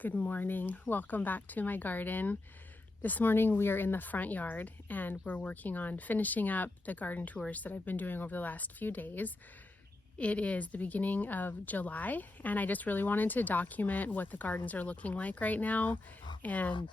Good morning. Welcome back to my garden. This morning we are in the front yard and we're working on finishing up the garden tours that I've been doing over the last few days. It is the beginning of July and I just really wanted to document what the gardens are looking like right now and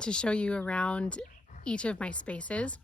to show you around each of my spaces.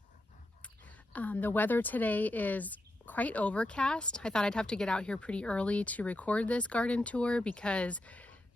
The weather today is quite overcast. I thought I'd have to get out here pretty early to record this garden tour because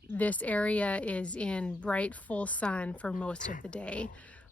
this area is in bright full sun for most of the day.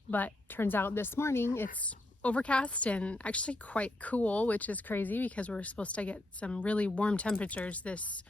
But turns out this morning it's overcast and actually quite cool, which is crazy because we're supposed to get some really warm temperatures this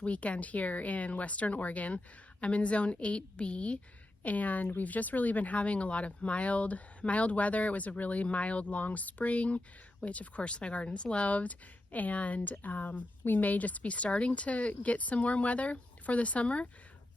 weekend here in Western Oregon. I'm in zone 8B and we've just really been having a lot of mild weather. It was a really mild long spring, which of course my gardens loved, and we may just be starting to get some warm weather for the summer,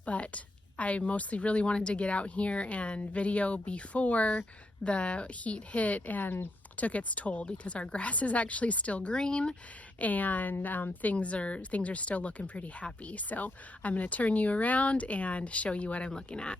but I mostly really wanted to get out here and video before the heat hit and took its toll, because our grass is actually still green and things are still looking pretty happy. So I'm going to turn you around and show you what I'm looking at.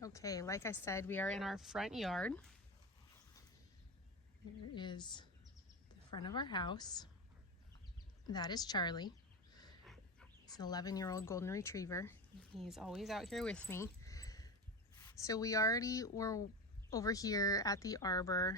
Okay, like I said, we are in our front yard. Here is the front of our house. That is Charlie. He's an 11-year-old golden retriever. He's always out here with me. So we already were over here at the arbor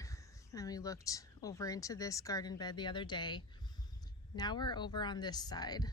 and we looked over into this garden bed the other day. Now we're over on this side.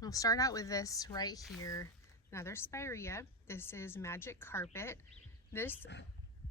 We'll start out with this right here. Another spirea. This is magic carpet. This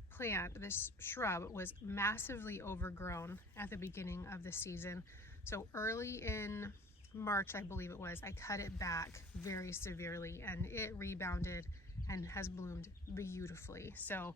plant, this shrub, was massively overgrown at the beginning of the season. So early in March, I believe it was, I cut it back very severely and it rebounded and has bloomed beautifully. So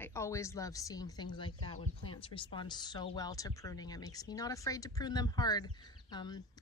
I always love seeing things like that when plants respond so well to pruning. It makes me not afraid to prune them hard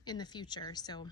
in the future. So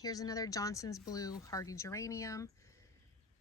here's another Johnson's Blue hardy geranium.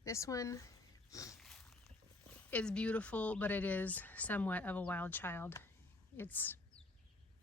This one is beautiful, but it is somewhat of a wild child. It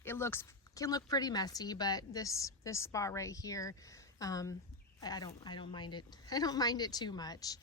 can look pretty messy, but this spot right here, I don't mind it. I don't mind it too much.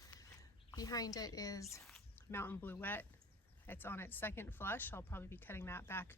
Behind it is Mountain Bluette. It's on its second flush. I'll probably be cutting that back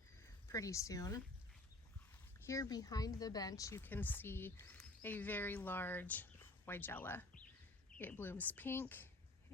pretty soon. Here behind the bench, you can see a very large Weigela. It blooms pink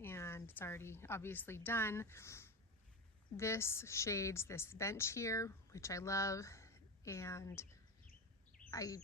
and it's already obviously done. This shades this bench here, which I love, and I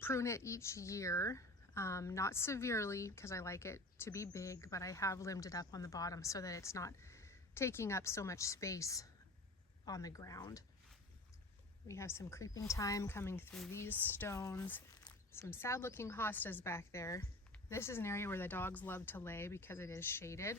prune it each year, not severely because I like it to be big, but I have limbed it up on the bottom so that it's not taking up so much space on the ground. We have some creeping thyme coming through these stones, some sad looking hostas back there. This is an area where the dogs love to lay because it is shaded.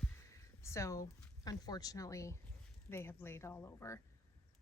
So unfortunately, they have laid all over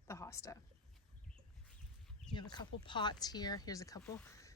the hosta. You have a couple pots here. Here's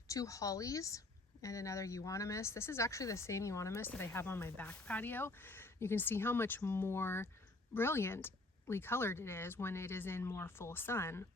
two hollies and another euonymus. This is actually the same euonymus that I have on my back patio. You can see how much more brilliantly colored it is when it is in more full sun.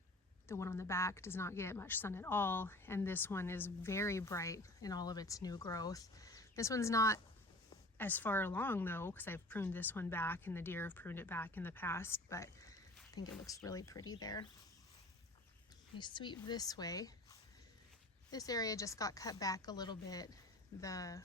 The one on the back does not get much sun at all, and this one is very bright in all of its new growth. This one's not as far along though, because I've pruned this one back and the deer have pruned it back in the past, but I think it looks really pretty there. You sweep this way. This area just got cut back a little bit. The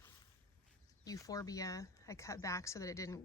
euphorbia I cut back so that it didn't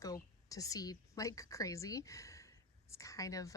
go to seed like crazy. It's kind of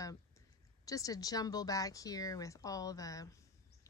just a jumble back here with all the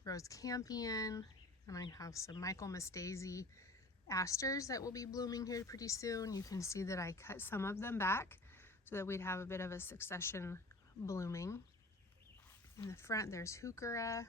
rose campion, and I have some Michaelmas daisy asters that will be blooming here pretty soon. You can see that I cut some of them back so that we'd have a bit of a succession blooming. In the front there's heuchera,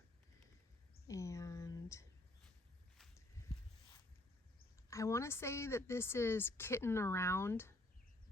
and I want to say that this is kitten around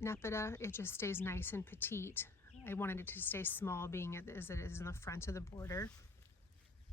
Nepeta. It just stays nice and petite. I wanted it to stay small, being as it is in the front of the border.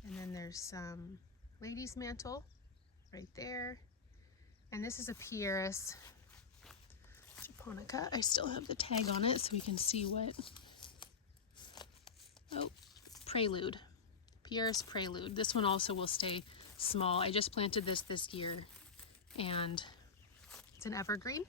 And then there's some lady's mantle right there. And this is a Pieris. japonica. I still have the tag on it so we can see what, oh, Prelude. Pierre's Prelude. This one also will stay small. I just planted this year, and it's an evergreen,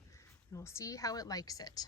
and we'll see how it likes it.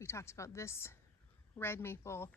We talked about this red maple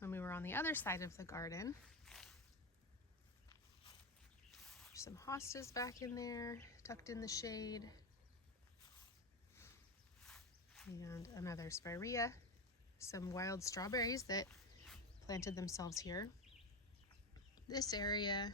when we were on the other side of the garden. Some hostas back in there, tucked in the shade. And another spirea. Some wild strawberries that planted themselves here. This area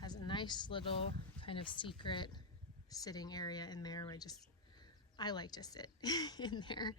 has a nice little kind of secret sitting area in there where I like to sit in there.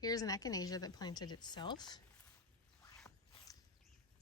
Here's an echinacea that planted itself.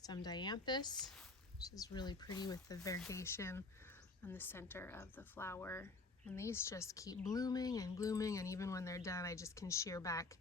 Some dianthus, which is really pretty with the variegation on the center of the flower. And these just keep blooming and blooming, and even when they're done, I just can shear back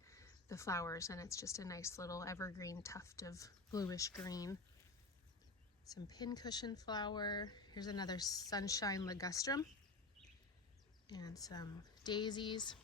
the flowers, and it's just a nice little evergreen tuft of bluish green. Some pincushion flower. Here's another sunshine ligustrum. And some daisies.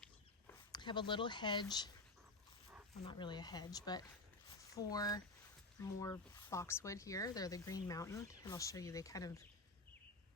I have a little hedge, well, not really a hedge, but 4 more boxwood here. They're the Green Mountain, and I'll show you, they kind of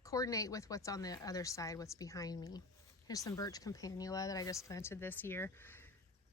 coordinate with what's on the other side, what's behind me. Here's some birch campanula that I just planted this year.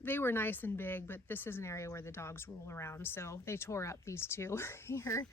They were nice and big, but this is an area where the dogs roll around, so they tore up these 2 here.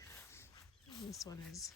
This one is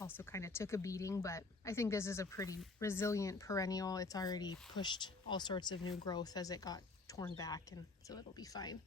also kind of took a beating, but I think this is a pretty resilient perennial. It's already pushed all sorts of new growth as it got torn back, and so it'll be fine.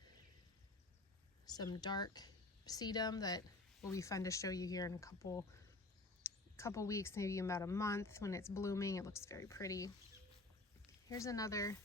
Some dark sedum that will be fun to show you here in a couple weeks, maybe about a month. When it's blooming, it looks very pretty. Here's another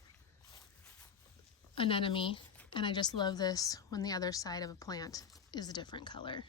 anemone, and I just love this when the other side of a plant is a different color.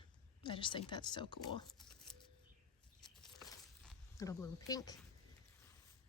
I just think that's so cool. Little blue pink.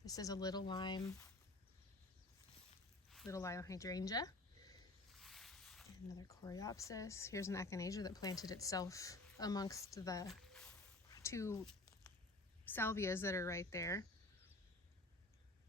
This is a little lime hydrangea. Another coreopsis. Here's an echinacea that planted itself amongst the 2 salvias that are right there.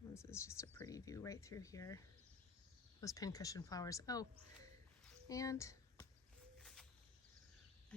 This is just a pretty view right through here. Those pincushion flowers. Oh, and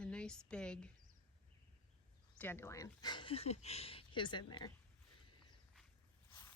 a nice big dandelion is in there.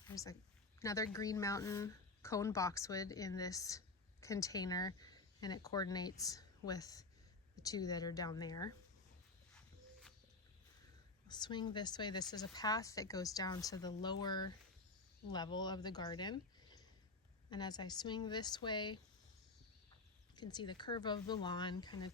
There's another Green Mountain cone boxwood in this container, and it coordinates with the 2 that are down there. I'll swing this way. This is a path that goes down to the lower level of the garden. And as I swing this way, you can see the curve of the lawn kind of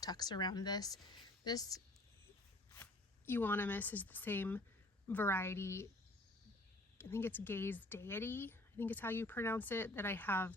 tucks around this. This euonymus is the same variety. I think it's Gay's Deity, I think is how you pronounce it, that I have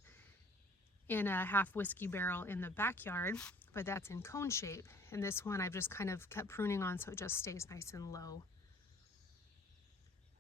in a half whiskey barrel in the backyard, but that's in cone shape. And this one I've just kind of kept pruning on so it just stays nice and low.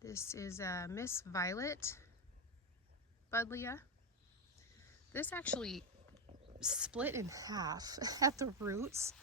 This is a Miss Violet Buddleia. This actually split in half at the roots,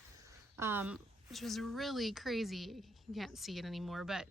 which was really crazy. You can't see it anymore, but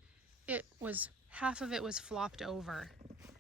it was, half of it was flopped over,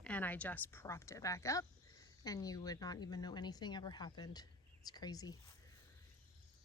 and I just propped it back up, and you would not even know anything ever happened. It's crazy.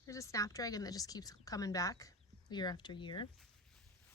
There's a snapdragon that just keeps coming back year after year.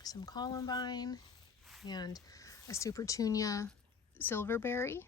Some columbine and a Supertunia silverberry.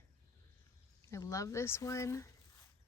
I love this one.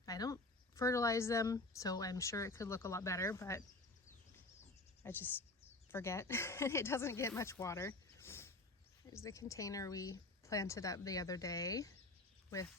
I don't fertilize them, so I'm sure it could look a lot better, but I just forget. It doesn't get much water. There's the container we planted up the other day with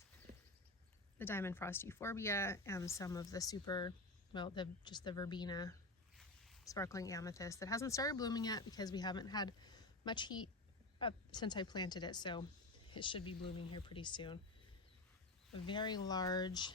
the diamond frost euphorbia and some of the just the verbena sparkling amethyst that hasn't started blooming yet because we haven't had much heat up since I planted it, so it should be blooming here pretty soon. A very large,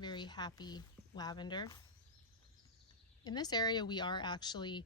very happy lavender. In this area we are actually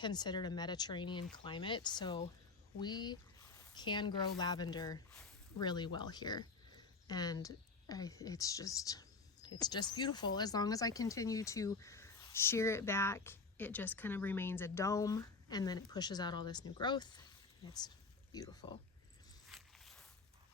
considered a Mediterranean climate, so we can grow lavender really well here, and it's just beautiful. As long as I continue to shear it back, it just kind of remains a dome, and then it pushes out all this new growth. It's beautiful.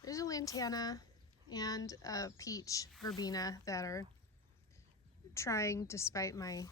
There's a lantana and a peach verbena that are trying, despite my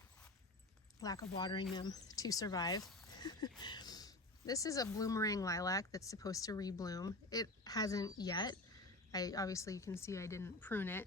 lack of watering them, to survive. This is a bloomerang lilac that's supposed to rebloom. It hasn't yet. Obviously you can see I didn't prune it.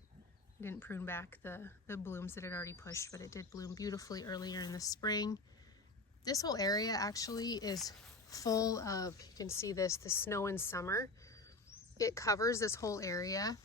I didn't prune back the blooms that had already pushed, but it did bloom beautifully earlier in the spring. This whole area actually is full of, you can see this, the snow in summer. It covers this whole area,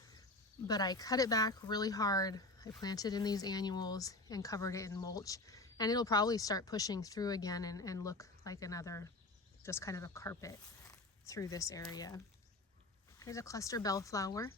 but I cut it back really hard. I planted in these annuals and covered it in mulch, and it'll probably start pushing through again and look like another, just kind of a carpet through this area. There's a cluster bellflower.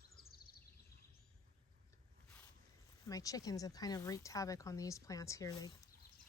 My chickens have kind of wreaked havoc on these plants here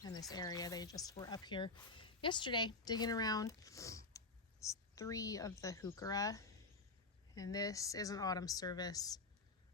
in this area. They just were up here yesterday digging around. It's 3 of the heuchera, and this is an autumn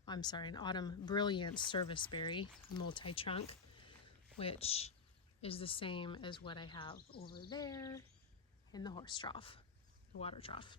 an autumn brilliant service berry, multi-trunk, which is the same as what I have over there in the horse trough, the water trough.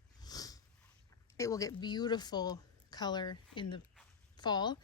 It will get beautiful color in the fall,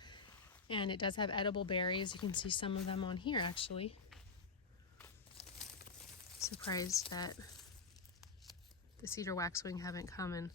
and it does have edible berries. You can see some of them on here actually. Surprised that the cedar waxwing haven't come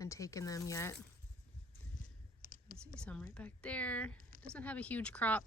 and taken them yet. You can see some right back there. Doesn't have a huge crop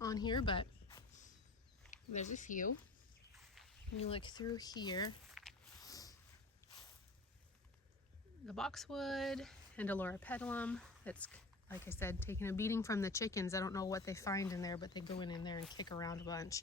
on here, but there's a few. When you look through here, the boxwood and Alora petalum, that's, like I said, taking a beating from the chickens. I don't know what they find in there, but they go in there and kick around a bunch.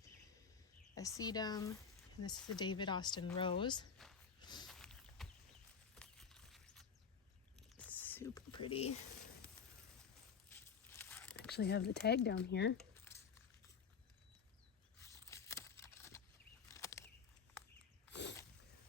A sedum, and this is the David Austin rose. Super pretty. Actually have the tag down here.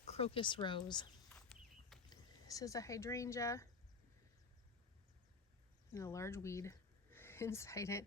Crocus rose. This is a hydrangea and a large weed inside it,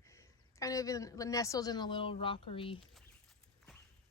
kind of nestled in a little rockery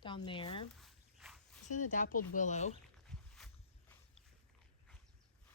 down there. This is a dappled willow.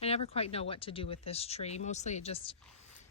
I never quite know what to do with this tree. Mostly it just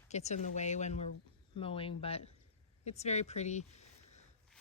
gets in the way when we're mowing, but it's very pretty.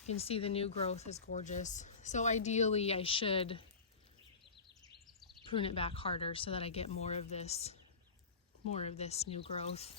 You can see the new growth is gorgeous. So ideally I should prune it back harder so that I get more of this new growth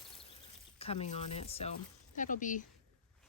coming on it. So that'll be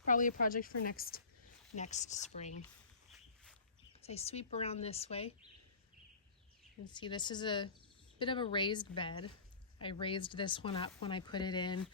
probably a project for next spring. As I sweep around this way, you can see this is a bit of a raised bed. I raised this one up when I put it in.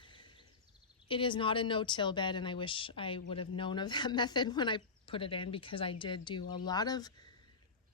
It is not a no-till bed, and I wish I would have known of that method when I put it in, because I did do a lot of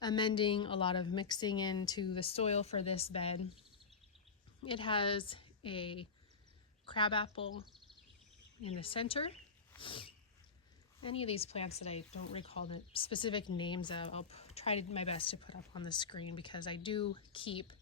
amending, a lot of mixing into the soil for this bed. It has a crabapple in the center. Any of these plants that I don't recall the specific names of, I'll try my best to put up on the screen, because I do keep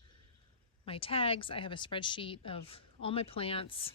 my tags. I have a spreadsheet of all my plants,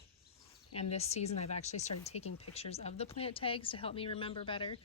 and this season I've actually started taking pictures of the plant tags to help me remember better,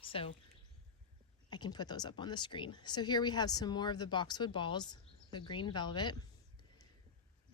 so I can put those up on the screen. So here we have some more of the boxwood balls, the green velvet,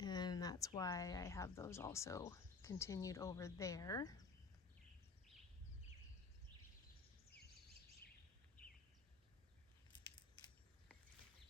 and that's why I have those also continued over there.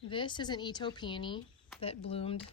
This is an Ito peony that bloomed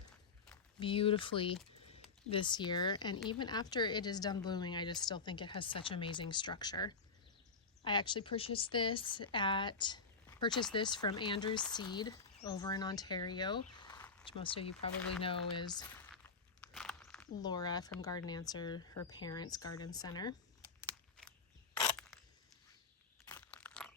beautifully this year, and even after it is done blooming, I just still think it has such amazing structure. I actually purchased this from Andrew's Seed over in Ontario, which most of you probably know is Laura from Garden Answer, her parents' garden center. I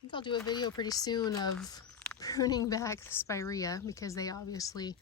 think I'll do a video pretty soon of pruning back the spirea, because they obviously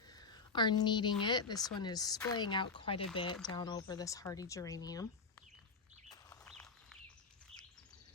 are needing it. This one is splaying out quite a bit down over this hardy geranium.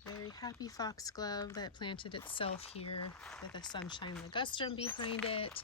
Very happy foxglove that planted itself here with a sunshine ligustrum behind it.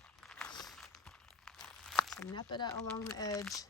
Some nepeta along the edge.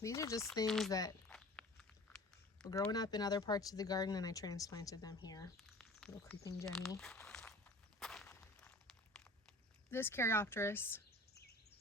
These are just things that were growing up in other parts of the garden, and I transplanted them here. Little creeping Jenny. This Caryopteris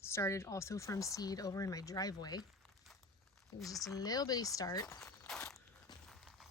Started also from seed over in my driveway. It was just a little bitty start,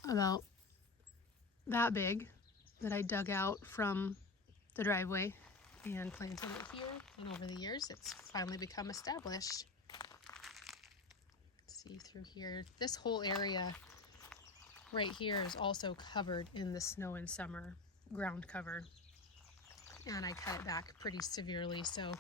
about that big, that I dug out from the driveway and planted it here. And over the years, it's finally become established. See through here, this whole area right here is also covered in the snow and summer ground cover, and I cut it back pretty severely, so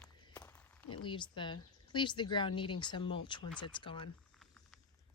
it leaves the ground needing some mulch once it's gone.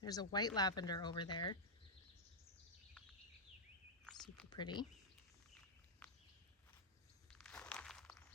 There's a white lavender over there, super pretty.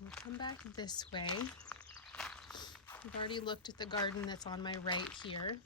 We'll come back this way. We've already looked at the garden that's on my right here,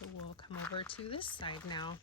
but we'll come over to this side now.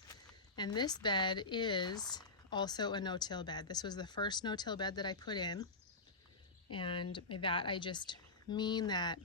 And this bed is also a no-till bed. This was the first no-till bed that I put in, and by that I just mean that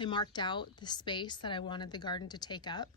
I marked out the space that I wanted the garden to take up.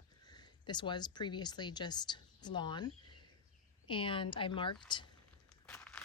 This was previously just lawn, and I marked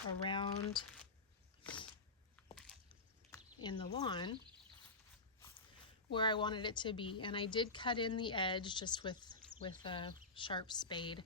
around in the lawn where I wanted it to be, and I did cut in the edge just with a sharp spade,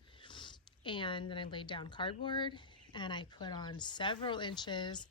and then I laid down cardboard and I put on several inches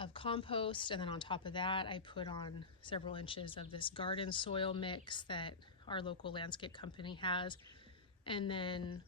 of compost, and then on top of that I put on several inches of this garden soil mix that our local landscape company has, and then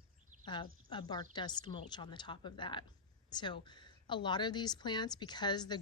a bark dust mulch on the top of that. So a lot of these plants, because the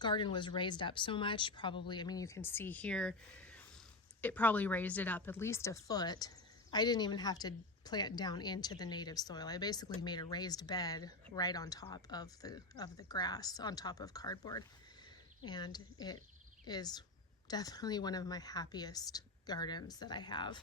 garden was raised up so much, probably, I mean, you can see here, it probably raised it up at least a foot. I didn't even have to plant down into the native soil. I basically made a raised bed right on top of the grass, on top of cardboard. And it is definitely one of my happiest gardens that I have.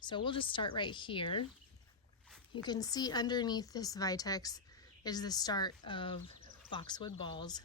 So we'll just start right here. You can see underneath this vitex is the start of boxwood balls.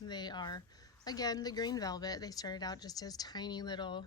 They are, again, the green velvet. They started out just as tiny little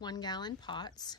1-gallon pots.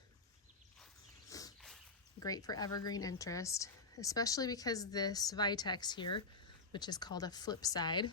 Great for evergreen interest, especially because this vitex here, which is called a flip side, you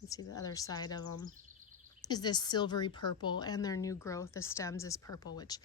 can see the other side of them, is this silvery purple, and their new growth, the stems, is purple, which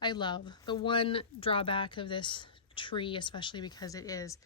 I love. The one drawback of this tree, especially because it is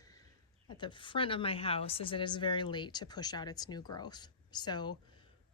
at the front of my house, is it is very late to push out its new growth. So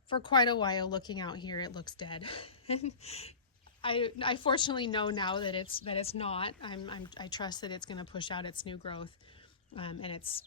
for quite a while, looking out here, it looks dead. I fortunately know now that it's not. I trust that it's going to push out its new growth, and its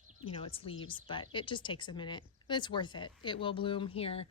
leaves, but it just takes a minute. It's worth it. It will bloom here.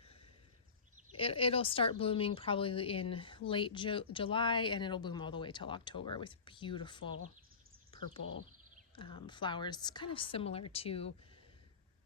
It'll start blooming probably in late July, and it'll bloom all the way till October with beautiful purple flowers. It's kind of similar to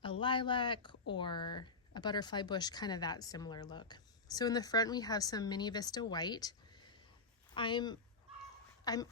a lilac or a butterfly bush, kind of that similar look. So in the front we have some mini Vista white. I'm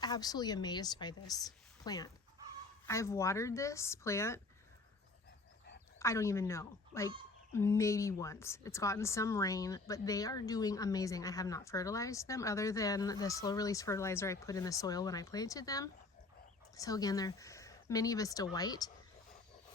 absolutely amazed by this plant. I've watered this plant, I don't even know, like maybe once. It's gotten some rain, but they are doing amazing. I have not fertilized them other than the slow release fertilizer I put in the soil when I planted them. So again, they're mini Vista white,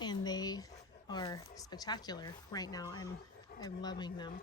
and they are spectacular right now. I'm loving them.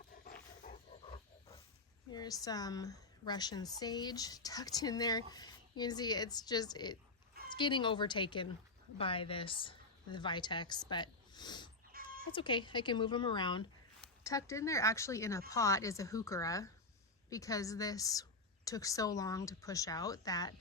Here's some Russian sage tucked in there. You can see it's getting overtaken by the vitex, but that's okay. I can move them around. Tucked in there, actually in a pot, is a heuchera, because this took so long to push out that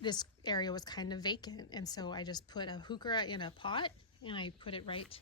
this area was kind of vacant, and so I just put a heuchera in a pot and I put it right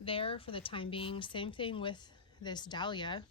there for the time being. Same thing with this dahlia.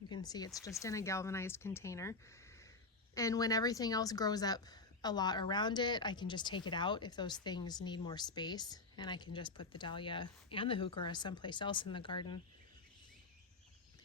You can see it's just in a galvanized container, and when everything else grows up a lot around it, I can just take it out if those things need more space, and I can just put the dahlia and the heuchera someplace else in the garden.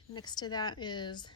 Next to that is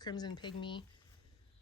crimson pygmy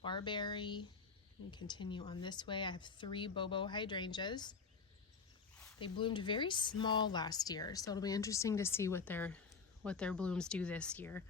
barberry, and continue on this way. I have 3 bobo hydrangeas. They bloomed very small last year, so it'll be interesting to see what their blooms do this year.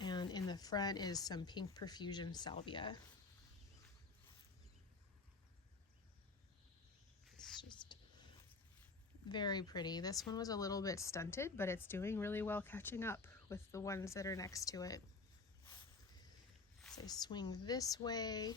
And in the front is some pink profusion salvia. It's just Very pretty. This one was a little bit stunted, but it's doing really well catching up with the ones that are next to it. So I swing this way.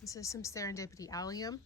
This is some Serendipity Allium.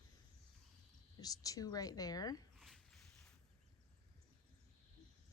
There's two right there.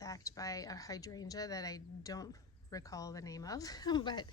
Backed by a hydrangea that I don't recall the name of, but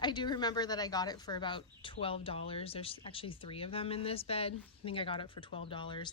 I do remember that I got it for about $12. There's actually 3 of them in this bed. I think I got it for $12,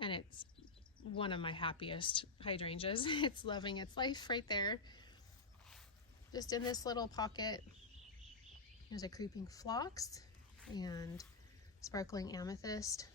and it's one of my happiest hydrangeas. It's loving its life right there. Just in this little pocket, there's a creeping phlox and sparkling amethyst,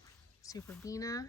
superbena,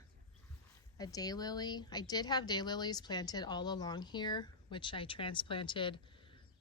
a daylily. I did have daylilies planted all along here, which I transplanted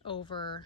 over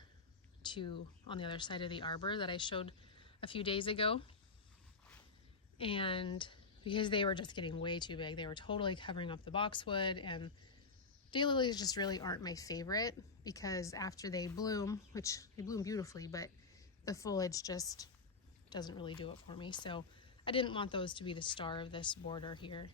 to on the other side of the arbor that I showed a few days ago. And because they were just getting way too big, they were totally covering up the boxwood, and daylilies just really aren't my favorite because after they bloom, which they bloom beautifully, but the foliage just doesn't really do it for me. So I didn't want those to be the star of this border here.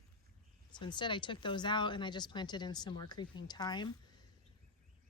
So instead I took those out and I just planted in some more creeping thyme.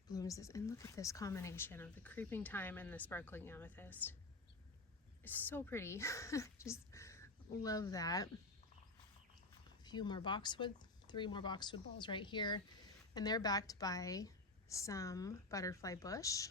Blooms this, and look at this combination of the creeping thyme and the sparkling amethyst. It's so pretty. Just love that. A few more boxwood, 3 more boxwood balls right here. And they're backed by some butterfly bush.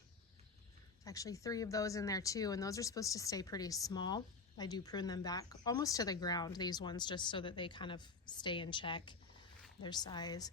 Actually 3 of those in there too, and those are supposed to stay pretty small. I do prune them back almost to the ground, these ones, just so that they kind of stay in check, their size.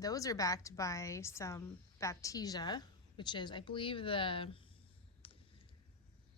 Those are backed by some Baptisia, which is, I believe, the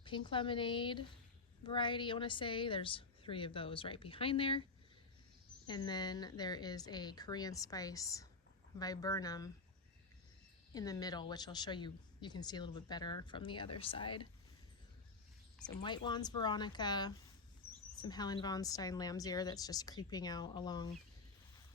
pink lemonade variety, I want to say. There's 3 of those right behind there. And then there is a Korean spice viburnum in the middle, which I'll show you. You can see a little bit better from the other side. Some white wands veronica, some Helen von Stein lamb's ear that's just creeping out along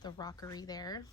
the rockery there.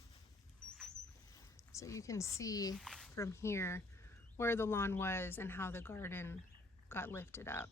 So you can see from here where the lawn was and how the garden got lifted up.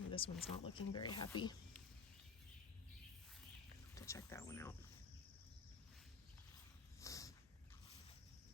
Oh, this one's not looking very happy. Have to check that one out.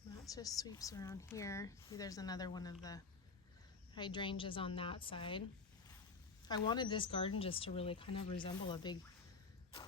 That just sweeps around here. See, there's another one of the hydrangeas on that side. I wanted this garden just to really kind of resemble a big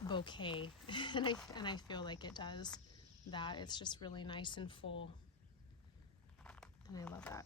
bouquet, and I feel like it does that. It's just really nice and full, and I love that.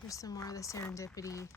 Here's some more of the Serendipity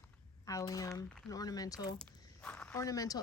Allium, an ornamental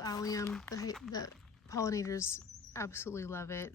allium. The pollinators absolutely love it,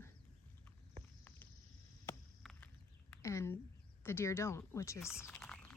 and the deer don't, which is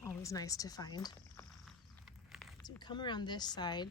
always nice to find. So we come around this side,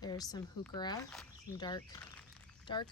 there's some heuchera, some dark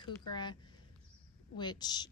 heuchera, which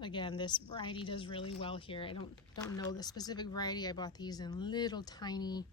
again, this variety does really well here. I don't know the specific variety. I bought these in little tiny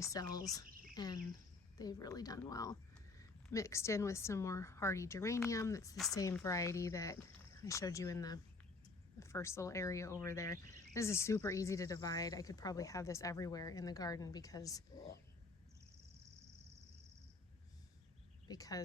cells, and they've really done well. Mixed in with some more hardy geranium. That's the same variety that I showed you in the first little area over there. This is super easy to divide. I could probably have this everywhere in the garden because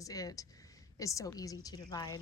it is so easy to divide.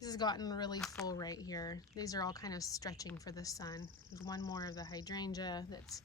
This has gotten really full right here. These are all kind of stretching for the sun. There's one more of the hydrangea that's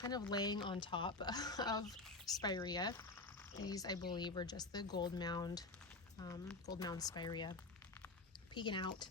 kind of laying on top of spirea. These, I believe, are just the gold mound spirea peeking out.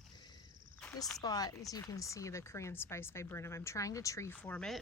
This spot, as you can see, the Korean spice viburnum, I'm trying to tree form it.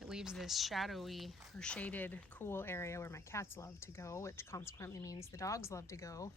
It leaves this shadowy or shaded, cool area where my cats love to go, which consequently means the dogs love to go.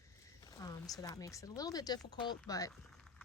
So that makes it a little bit difficult, but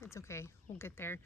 it's okay. We'll get there.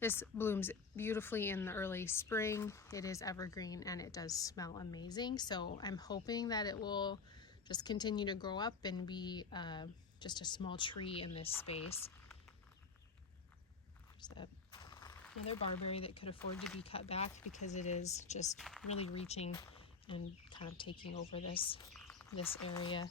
This blooms beautifully in the early spring. It is evergreen and it does smell amazing. So I'm hoping that it will just continue to grow up and be just a small tree in this space. There's another barberry that could afford to be cut back because it is just really reaching and kind of taking over this area.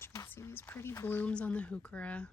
You can see these pretty blooms on the heuchera.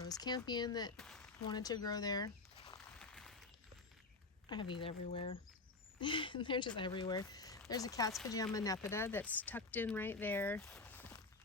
Rose campion that wanted to grow there. I have these everywhere. They're just everywhere. There's a cat's pajama nepeta that's tucked in right there.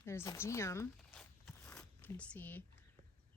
There's a geum, you can see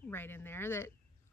right in there, that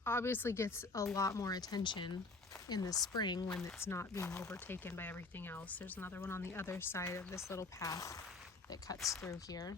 obviously gets a lot more attention in the spring when it's not being overtaken by everything else. There's another one on the other side of this little path that cuts through here.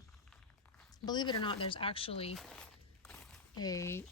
Believe it or not, there's actually a,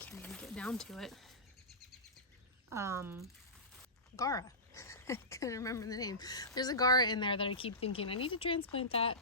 can't even get down to it, Gara. I couldn't remember the name. There's a Gara in there that I keep thinking I need to transplant that,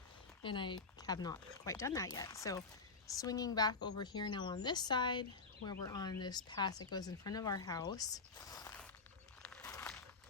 and I have not quite done that yet. So swinging back over here now on this side, where we're on this path that goes in front of our house.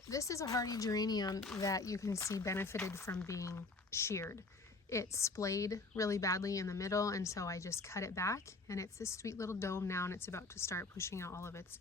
This is a hardy geranium that you can see benefited from being sheared. It splayed really badly in the middle, and so I just cut it back, and it's this sweet little dome now, and it's about to start pushing out all of its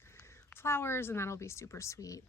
flowers, and that'll be super sweet.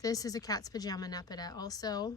This is a cat's pajama nepeta also.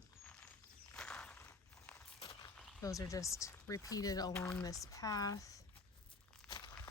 Those are just repeated along this path.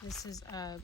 This is a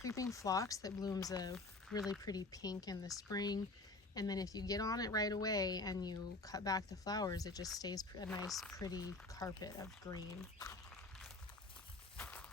creeping phlox that blooms a really pretty pink in the spring. And then if you get on it right away and you cut back the flowers, it just stays a nice pretty carpet of green.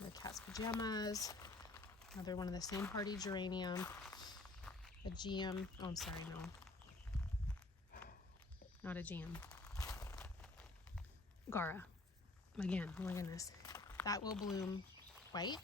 The cat's pajamas, another one of the same hardy geranium, a geum, oh I'm sorry, no, not a geum, Gara, again, oh my goodness, that will bloom white.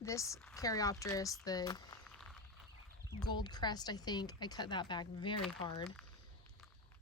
This Caryopteris, the gold crest, I think, I cut that back very hard.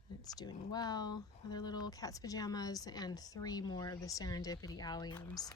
It's doing well. Other little cat's pajamas, and 3 more of the serendipity alliums.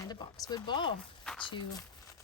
And a boxwood ball to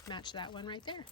match that one right there.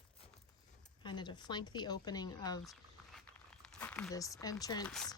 Kind of to flank the opening of this entrance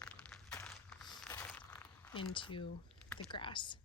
into the grass.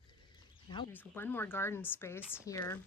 Now there's one more garden space here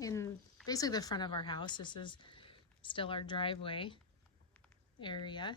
in basically the front of our house. This is still our driveway area.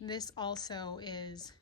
This also is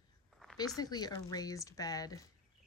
basically a raised bed.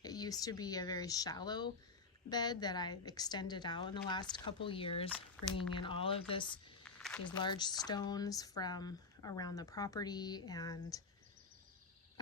It used to be a very shallow bed that I've extended out in the last couple years, bringing in all of these large stones from around the property and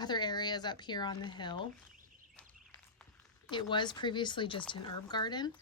other areas up here on the hill. It was previously just an herb garden,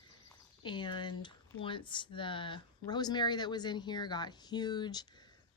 and once the rosemary that was in here got huge,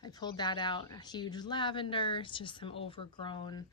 I pulled that out. A huge lavender, it's just some overgrown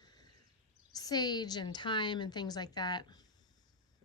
sage and thyme and things like that.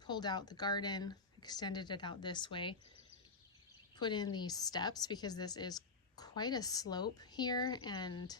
Pulled out the garden, extended it out this way, put in these steps because this is quite a slope here and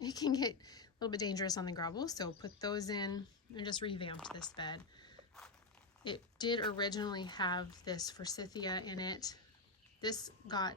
it can get a little bit dangerous on the gravel, so put those in and just revamped this bed. It did originally have this forsythia in it. This got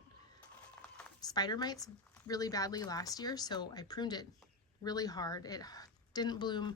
spider mites really badly last year, so I pruned it really hard. It didn't bloom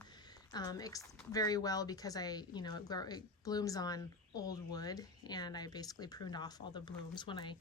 very well because it blooms on old wood, and I basically pruned off all the blooms when I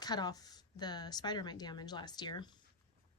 cut off the spider mite damage last year.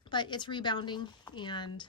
But it's rebounding, and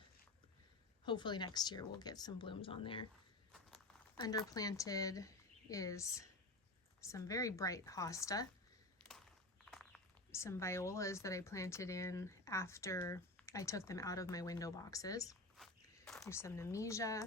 hopefully next year we'll get some blooms on there. Underplanted is some very bright hosta, some violas that I planted in after I took them out of my window boxes. There's some nemesia,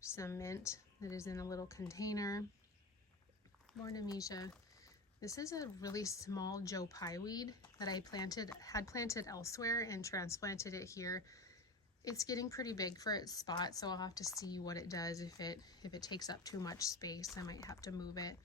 some mint that is in a little container, more nemesia. This is a really small Joe Pye weed that I had planted elsewhere and transplanted it here. It's getting pretty big for its spot, so I'll have to see what it does. If it takes up too much space, I might have to move it.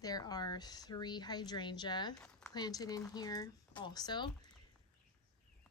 There are 3 hydrangea planted in here also.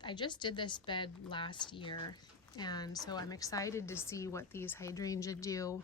I just did this bed last year, and so I'm excited to see what these hydrangea do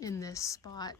in this spot.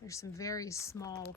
There's some very small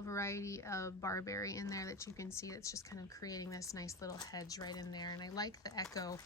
variety of barberry in there that you can see. It's just kind of creating this nice little hedge right in there, and I like the echo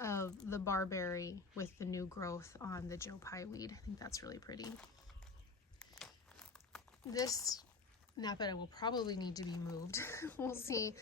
of the barberry with the new growth on the Joe Pye weed. I think that's really pretty. This nepeta will probably need to be moved. We'll see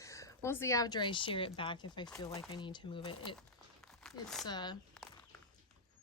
after I shear it back if I feel like I need to move it. It's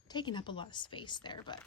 taking up a lot of space there, but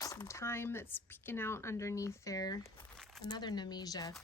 just some thyme that's peeking out underneath there. Another nemesia.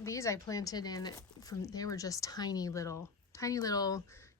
These I planted in they were just tiny little,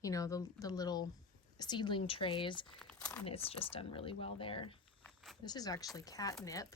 you know, the little seedling trays, and it's just done really well there. This is actually catnip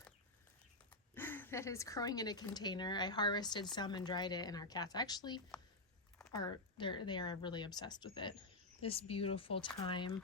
that is growing in a container. I harvested some and dried it, and our cats actually they are really obsessed with it. This beautiful thyme,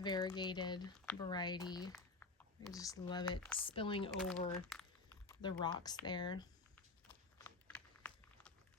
variegated variety. I just love it spilling over the rocks there.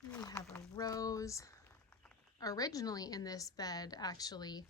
We have a rose. Originally in this bed, actually,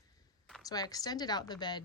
so I extended out the bed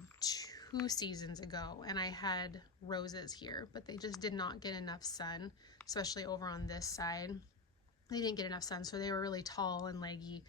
2 seasons ago, and I had roses here, but they just did not get enough sun, especially over on this side. They didn't get enough sun, so they were really tall and leggy,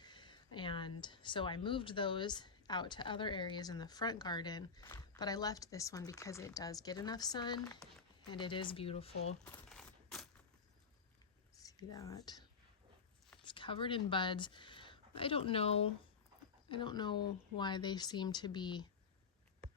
and so I moved those out to other areas in the front garden, but I left this one because it does get enough sun, and it is beautiful. See that? It's covered in buds. I don't know why they seem to be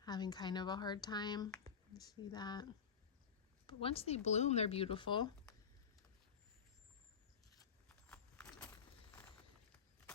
having kind of a hard time. You see that? But once they bloom, they're beautiful.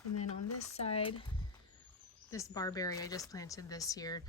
And then on this side, this barberry I just planted this year,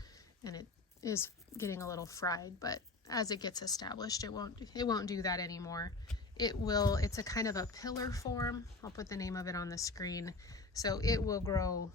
and it is getting a little fried, but as it gets established, it won't do that anymore. It's a kind of a pillar form. I'll put the name of it on the screen. So it will grow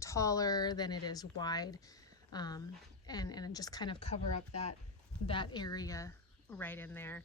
taller than it is wide, and just kind of cover up that area right in there.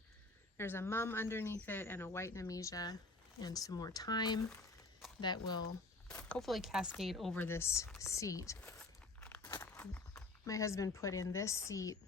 There's a mum underneath it and a white nemesia and some more thyme that will hopefully cascade over this seat. My husband put in this seat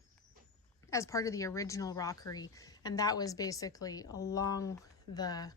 as part of the original rockery, and that was basically along the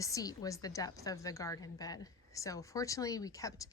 seat was the depth of the garden bed. So fortunately we kept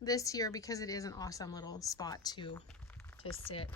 this here because it is an awesome little spot to sit.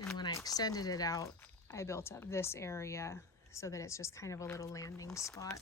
And when I extended it out, I built up this area so that it's just kind of a little landing spot.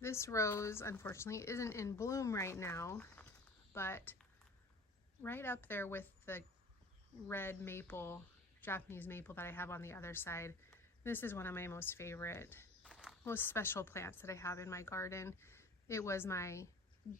This rose unfortunately isn't in bloom right now, but right up there with the red maple, Japanese maple that I have on the other side, this is one of my most special plants that I have in my garden. It was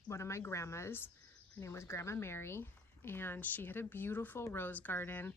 one of my grandma's. Her name was Grandma Mary, and she had a beautiful rose garden.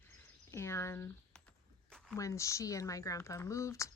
And when she and my grandpa moved,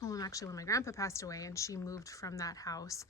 when my grandpa passed away and she moved from that house,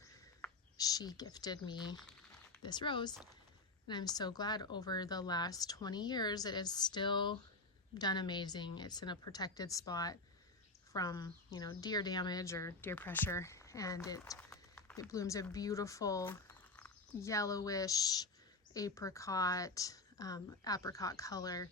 she gifted me this rose. And I'm so glad over the last 20 years it has still done amazing. It's in a protected spot from, you know, deer damage or deer pressure, and it blooms a beautiful yellowish apricot color,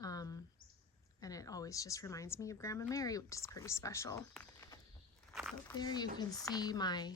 and it always just reminds me of Grandma Mary, which is pretty special. So there you can see my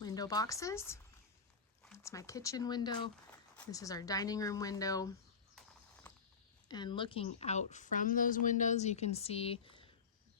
window boxes. That's my kitchen window. This is our dining room window. And looking out from those windows, you can see,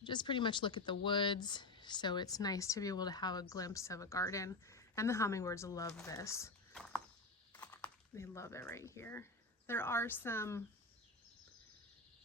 just pretty much look at the woods. So it's nice to be able to have a glimpse of a garden. And the hummingbirds love this. They love it right here. There are some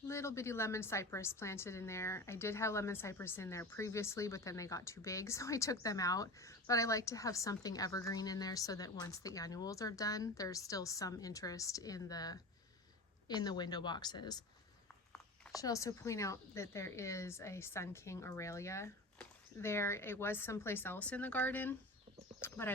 little bitty lemon cypress planted in there. I did have lemon cypress in there previously, but then they got too big, so I took them out. But I like to have something evergreen in there so that once the annuals are done, there's still some interest in the window boxes. I should also point out that there is a Sun King Aurelia. It was someplace else in the garden, but I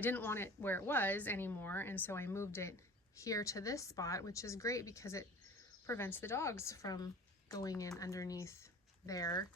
didn't want it where it was anymore, and so I moved it here to this spot, which is great because it prevents the dogs from going in underneath there,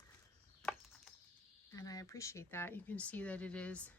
and I appreciate that. You can see that it is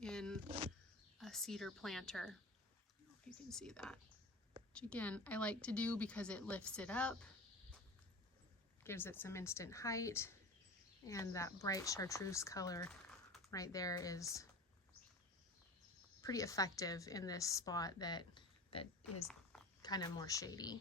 in a cedar planter. I don't know if you can see that, which again I like to do because it lifts it up, gives it some instant height, and that bright chartreuse color right there is pretty effective in this spot that is kind of more shady.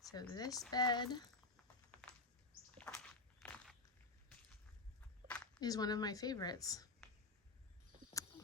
So this bed is one of my favorites.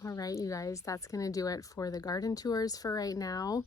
All right, you guys, that's gonna do it for the garden tours for right now.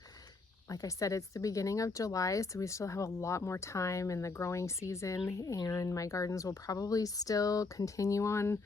Like I said, it's the beginning of July, so we still have a lot more time in the growing season, and my gardens will probably still continue on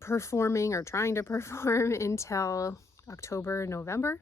performing or trying to perform until October, November.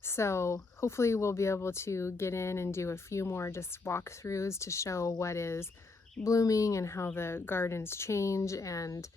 So hopefully we'll be able to get in and do a few more just walkthroughs to show what is blooming and how the gardens change and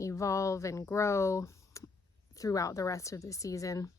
evolve and grow throughout the rest of the season.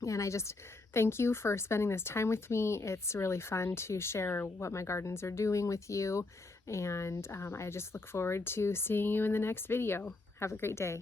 And I just thank you for spending this time with me. It's really fun to share what my gardens are doing with you. And I just look forward to seeing you in the next video. Have a great day.